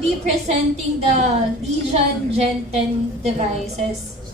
Be presenting the Legion Gen 10 devices.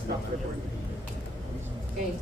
Okay.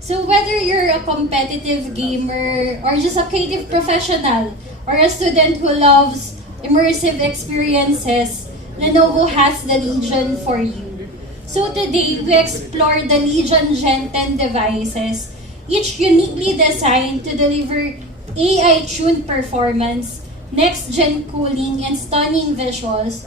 So whether you're a competitive gamer or just a creative professional or a student who loves immersive experiences, Lenovo has the Legion for you. So today, we explore the Legion Gen 10 devices, each uniquely designed to deliver AI-tuned performance, next-gen cooling, and stunning visuals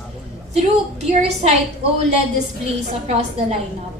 through PureSight OLED displays across the lineup.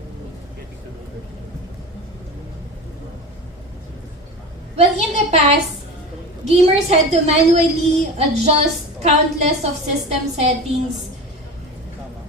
Well, in the past, gamers had to manually adjust countless of system settings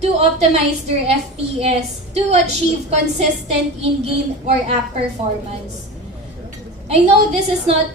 to optimize their FPS to achieve consistent in-game or app performance. I know this is not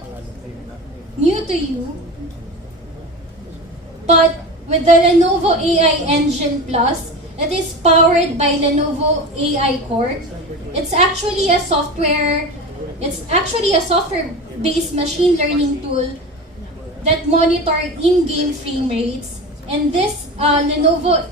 new to you, but with the Lenovo AI Engine Plus, it is powered by Lenovo AI Core. It's actually a software-based machine learning tool that monitor in-game frame rates, and this Lenovo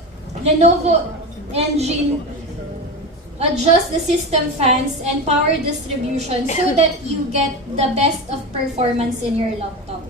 engine adjusts the system fans and power distribution so that you get the best of performance in your laptop.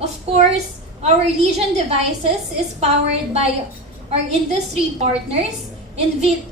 Of course, our Legion devices is powered by our industry partners with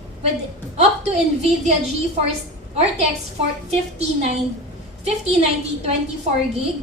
up to NVIDIA GeForce RTX 5090 24GB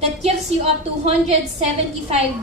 that gives you up to 175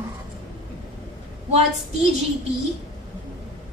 watts TGP.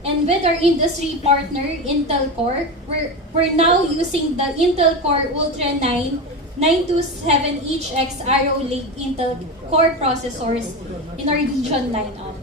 And with our industry partner, Intel Core, we're now using the Intel Core Ultra 9 927HX Arrow Lake Intel Core processors in our Legion lineup.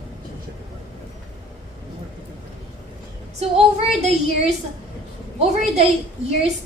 So over the years,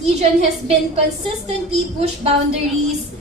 Legion has been consistently push boundaries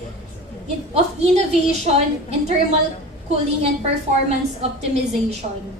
of innovation in thermal cooling and performance optimization.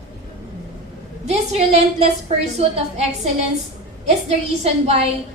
This relentless pursuit of excellence is the reason why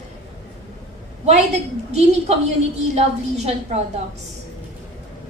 the gaming community love Legion products.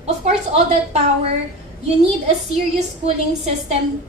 Of course, all that power, you need a serious cooling system.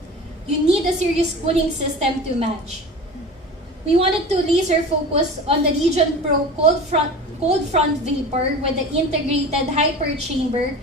You need a serious cooling system to match. We wanted to laser focus on the Legion Pro cold front vapor with the integrated hyper chamber,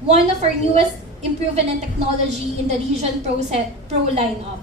one of our newest improvement in technology in the Legion Pro lineup.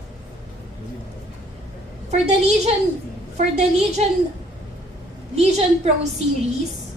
For the Legion Pro series,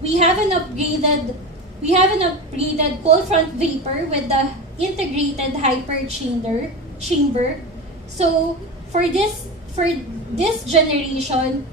we have an upgraded cold front vapor with the integrated hyper chamber. So for this generation,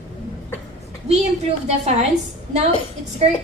we improved the fans. Now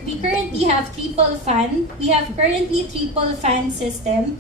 we currently have triple fan. We have currently triple fan system,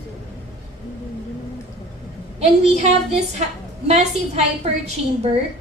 and we have this massive hyper chamber.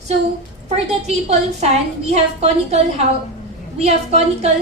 So for the triple fan, we have conical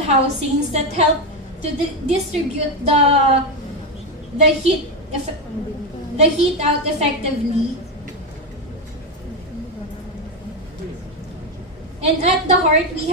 housings that help to distribute the heat out effectively. And at the heart we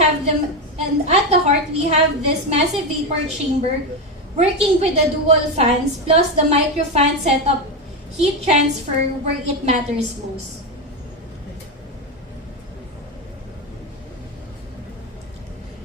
have this massive vapor chamber working with the dual fans plus the micro fan setup heat transfer where it matters most.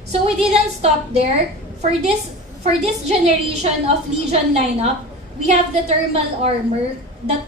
So we didn't stop there. For this generation of Legion lineup, we have the thermal armor, the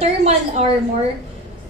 thermal armor,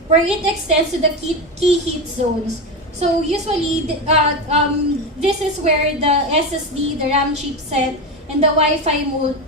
where it extends to the key heat zones. So usually, this is where the SSD, the RAM chipset, and the Wi-Fi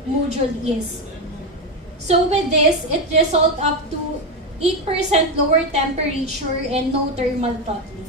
module is. So with this, it results up to 8% lower temperature and no thermal throttling.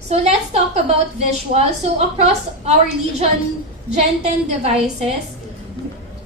So let's talk about visual. So across our Legion Gen 10 devices,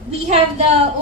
we have the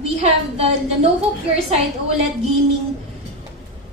Lenovo PureSight OLED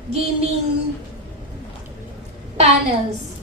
gaming panels.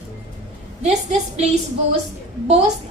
This displays boast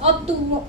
up to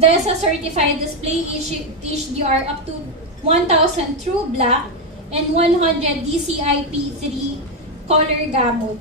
VESA certified display HDR up to 1000 True Black, and 100 DCI-P3 color gamut.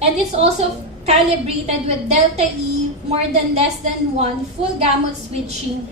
And it's also calibrated with Delta E more than less than 1 full gamut switching.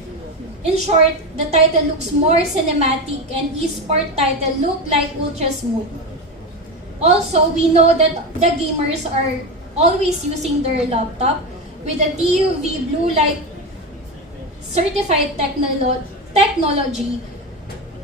In short, the title looks more cinematic and eSport title look like ultra smooth. Also, we know that the gamers are always using their laptop with a TUV blue light certified technology.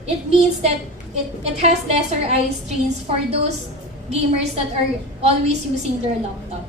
It means that it has lesser eye strains for those gamers that are always using their laptop.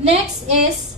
Next is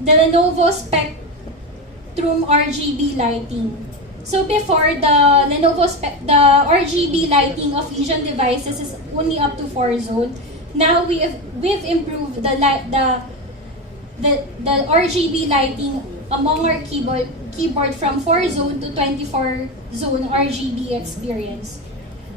the Lenovo Spectrum RGB lighting. So before, the the RGB lighting of Legion devices is only up to 4 zone. Now we've improved the RGB lighting among our keyboard from 4 zone to 24 zone RGB experience.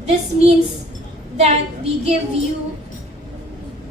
This means that we give you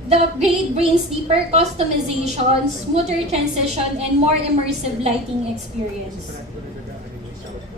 the upgrade brings deeper customization, smoother transition, and more immersive lighting experience.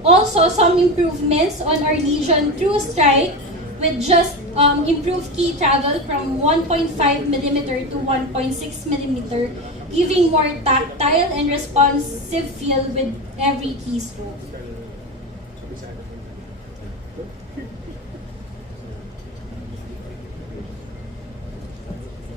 Also, some improvements on our Legion True Strike with just improved key travel from 1.5mm to 1.6mm, giving more tactile and responsive feel with every keystroke.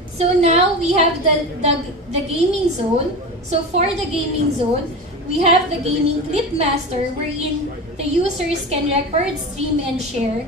So now we have the gaming zone. So for the gaming zone, we have the gaming clip master wherein the users can record, stream, and share.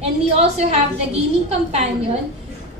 And we also have the gaming companion.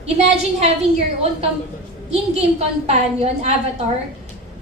Imagine having your own in-game companion avatar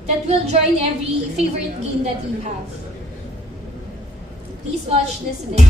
that will join every favorite game that you have. Please watch this video.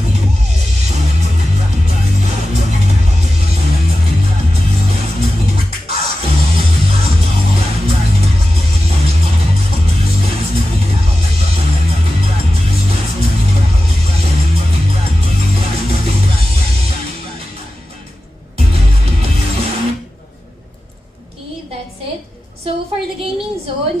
That's it. So for the gaming zone,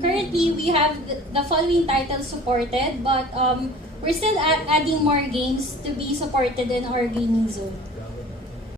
currently we have the following titles supported, but we're still adding more games to be supported in our gaming zone.